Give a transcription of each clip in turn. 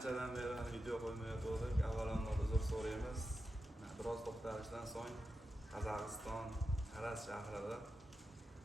Anchadan beri video qo'ymayotgandik. Avvalambor uzr so'raymiz. Biroz to'xtalishdan so'ng Qozog'iston Taraz shahrida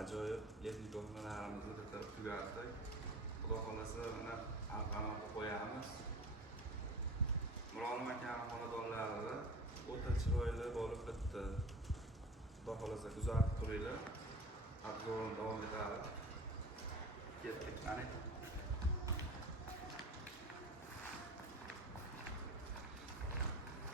ajoyib letnikovlarimizni bitirib tugatdik. Xudo xolasa mana alqamani qo'yamiz. Murolim akaning xonadonlarida o'ta chiroyli bo'lib bitdi. Xudo xolasa kuzatib turinglar. Obzorni davom etadi. Ketdik qani.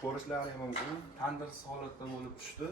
Ko'rishlari mumkin. Tandirsiz holatda bo'lib tushdi.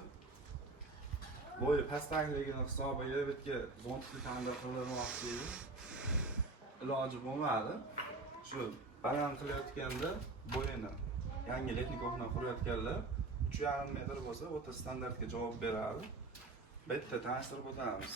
Bo'yi pastdagiligini hisobiga bitga zontli tandir qilinmoqchi edi. Iloji bo'lmadi. Shu baland qilayotganda bo'yini yangi letnikovni qurayotganlar 3,5 metr bo'lsa, o'ta standartga javob beradi. Bitta tanishtirib o'tamiz.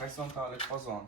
80 talik qozon.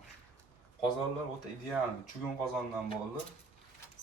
Qozonlar o'ta ideal, chugun qozondan bo'ldi.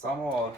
Samovar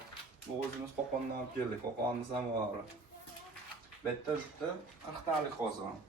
bu o'zimiz qo'qondan olib keldik, qo'qonni samovori. Bitta 40 talik qozon.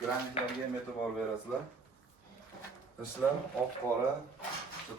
Granitlarga ham e'tibor berasizlar. Ishlar oq-qora,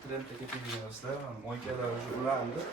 trendga tegisizlar, moykalar ulandi.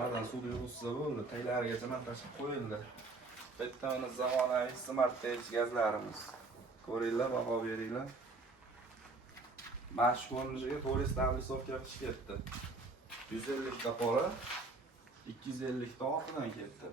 Aradan suv yug'izsa bo'ldi, taylarigacha tashib qo'yildi. Bitta mana zamonaviy smart tech gazlarimiz. Ko'ringlar, baho beringlar. Mash ko'rinishiga to'g'ri stabilizatsiya qilish ketdi. 150 ta qora, 250 ta oqidan ketdi.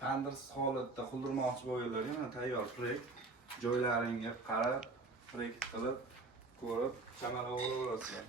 Tandirsiz holatda qildirmoqchi bo'lganlarga mana tayyor proyekt. Joylaringga qarab, proyekt qilib, ko'rib, chamalab olaverasizlar.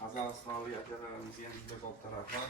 Qozog'istonlik akalarimiz ham juda ko'p tarafdan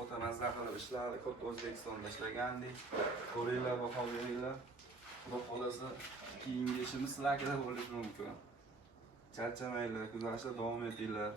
o'ta mazza qilib ishladi, xuddi O'zbekistonda ishlagandik. Ko'ringlar, baho beringlar. Xudo xolasa keyingi ishimiz sizlarga bo'lishi mumkin. Charchamanglar, kuzatishda davom etinglar.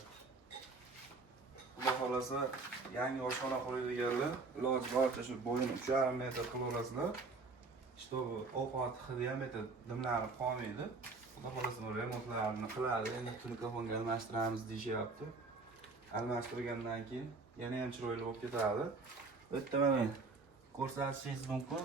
Xudo xolasa yangi oshxona quradiganlar iloji boricha shu bo'yini 3,5 metr qilib olasizlar. Чтобы ovqat diametr dimlanib qolmaydi. Xudo xolasa remontlarni qiladi. Endi telefonga almashtiramiz deyishyapti. Almashtirgandan keyin yana ham chiroyli bo'lib ketadi. Bitta mana ko'rsatishingiz mumkin.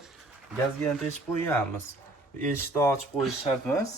Gazga ham teshib qo'yganmiz. Eshikni ochib qo'yish shart emas.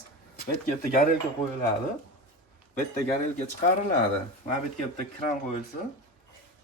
Bitta garelka qo'yiladi. Bitta garelka chiqariladi. Mana bitta kran qo'yilsa,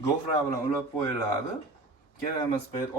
gofra bilan ulab qo'yiladi. Kerakmas payt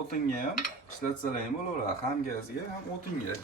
o'tinga ham ishlatsalar ham bo'laveradi. Ham gazga, ham o'tinga.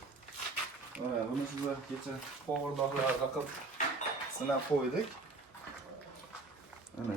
Mana buni sizlar kecha qovurdoqlarda qilib sinab qo'ydik. Mana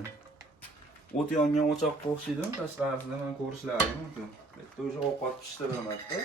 o't yongan o'choqqa o'xshaydi, tashqarisida mana ko'rishlari mumkin. Bitta o'sha ovqat pishtirilmoqda,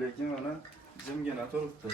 lekin mana jimgina turibdi.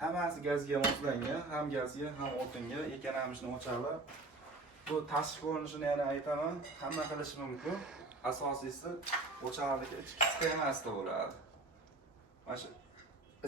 Hammasi gazga moslangan, ham gazga, ham o'tinga ekanamishni o'chaqlab. Bu tashqi ko'rinishini yana aytaman, hamma qilishi mumkin. Asosiysi o'chaqdagi ichki sxemasida bo'ladi. Mana shu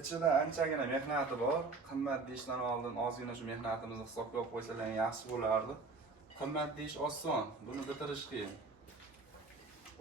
ichida anchagina mehnati bor. Qimmat deyishdan oldin ozgina shu mehnatimizni hisobga olib qo'ysalar yaxshi bo'lardi. Qimmat deyish oson, buni bitirish qiyin.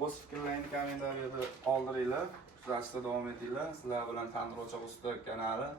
O'z fikrlaringizni kommentariyada qoldiringlar. Kuzatishda davom etinglar. Sizlar bilan Tandir O'choq Usta kanali,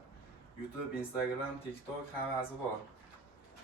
YouTube, Instagram, TikTok hammasi bor.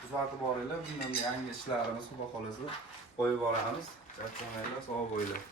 Kuzatib boringlar. Bundan yangi ishlarimiz xudo xolasa qo'yib boramiz. Charchamanglar, sog' bo'linglar.